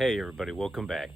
Hey everybody, welcome back.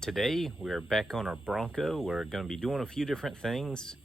Today we are back on our Bronco. We're going to be doing a few different things.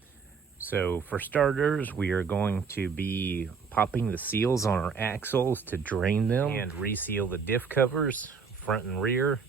So for starters, we are going to be popping the seals on our axles to drain them and reseal the diff covers, front and rear.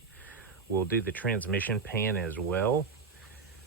We'll do the transmission pan as well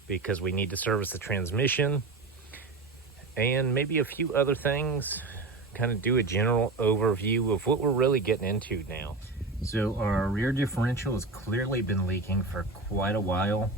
because we need to service the transmission and maybe a few other things. Kind of do a general overview of what we're really getting into now. So our rear differential has clearly been leaking for quite a while.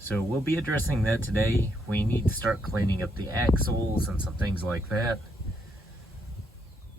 So we'll be addressing that today. We need to start cleaning up the axles and some things like that.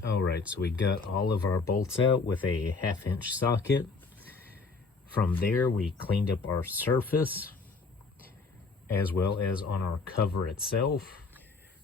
Alright, so we got all of our bolts out with a 1/2 inch socket. From there we cleaned up our surface as well as on our cover itself.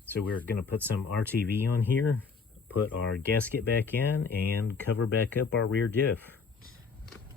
So we're going to put some RTV on here, put our gasket back in, and cover back up our rear diff.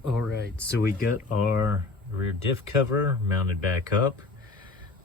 Alright, so we got our rear diff cover mounted back up.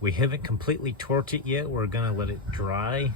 We haven't completely torqued it yet. We're going to let it dry,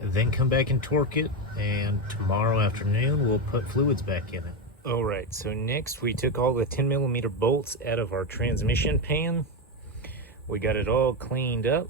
then come back and torque it, and tomorrow afternoon we'll put fluids back in it. Alright, so next we took all the 10mm bolts out of our transmission pan. We got it all cleaned up.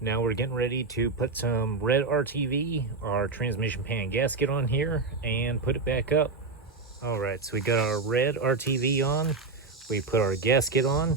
Now we're getting ready to put some red RTV, our transmission pan gasket, on here and put it back up. Alright, so we got our red RTV on, we put our gasket on,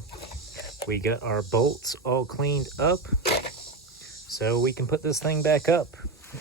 we got our bolts all cleaned up so we can put this thing back up.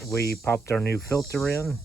We popped our new filter in,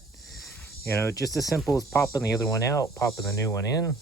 you know, just as simple as popping the other one out, popping the new one in,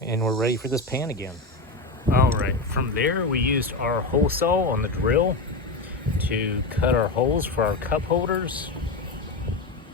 and we're ready for this pan again. Alright, from there we used our hole saw on the drill to cut our holes for our cup holders.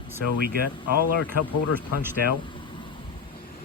So we got all our cup holders punched out.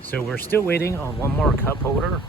So we're still waiting on one more cup holder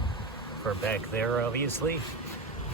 for back there, obviously,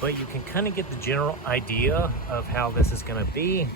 but you can kind of get the general idea of how this is going to be.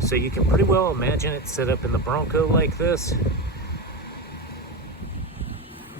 So you can pretty well imagine it set up in the Bronco like this.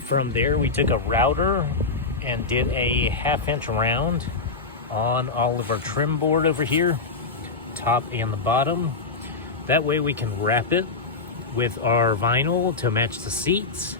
From there we took a router and did a 1/2 inch round on all of our trim board over here, top and the bottom. That way we can wrap it with our vinyl to match the seats.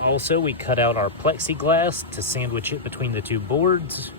Also, we cut out our Plexi Glass to sandwich it between the two boards.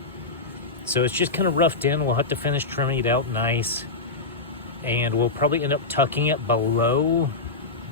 So it's just kind of roughed in. We'll have to finish trimming it out nice, and we'll probably end up tucking it below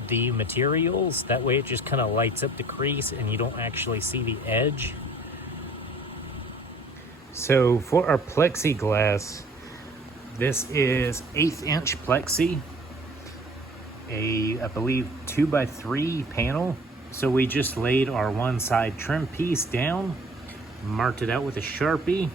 the materials. That way it just kind of lights up the crease and you don't actually see the edge. So for our Plexi Glass, this is 1/8 inch Plexi, I believe 2x3 panel. So we just laid our one side trim piece down, marked it out with a Sharpie,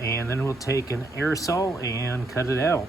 and then we'll take an aerosol and cut it out.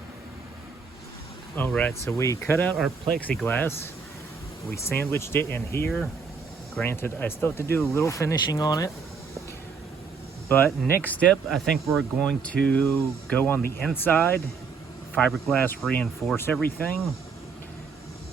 Alright, so we cut out our plexiglass. We sandwiched it in here. Granted, I still have to do a little finishing on it. But next step, I think we're going to go on the inside, fiberglass reinforce everything,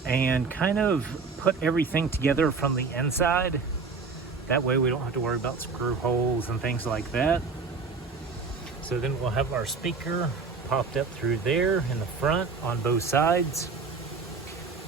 and kind of put everything together from the inside. That way we don't have to worry about screw holes and things like that. So then we'll have our speaker popped up through there in the front on both sides.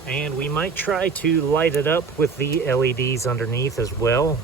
And we might try to light it up with the LEDs underneath as well,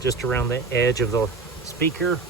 just around the edge of the speaker.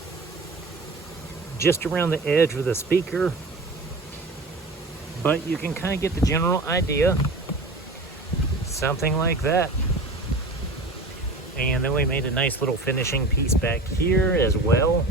Just around the edge of the speaker. But you can kind of get the general idea. Something like that. And then we made a nice little finishing piece back here as well.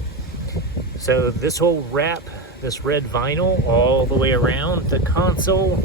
So this will wrap this red vinyl all the way around the console,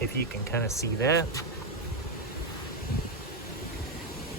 if you can kind of see that.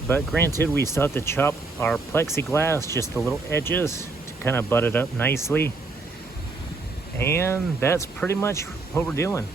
But granted, we still have to chop our plexiglass, just the little edges, to kind of butt it up nicely. And that's pretty much what we're doing.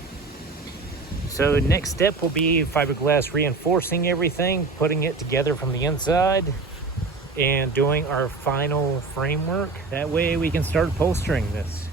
So the next step will be fiberglass reinforcing everything, putting it together from the inside, and doing our final framework. That way we can start upholstering this.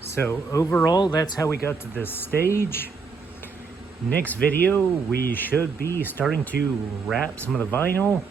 So overall, that's how we got to this stage. Next video, we should be starting to wrap some of the vinyl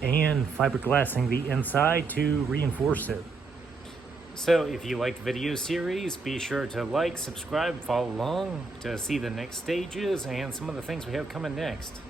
and fiberglassing the inside to reinforce it. So if you like the video series, be sure to like, subscribe, follow along to see the next stages and some of the things we have coming next.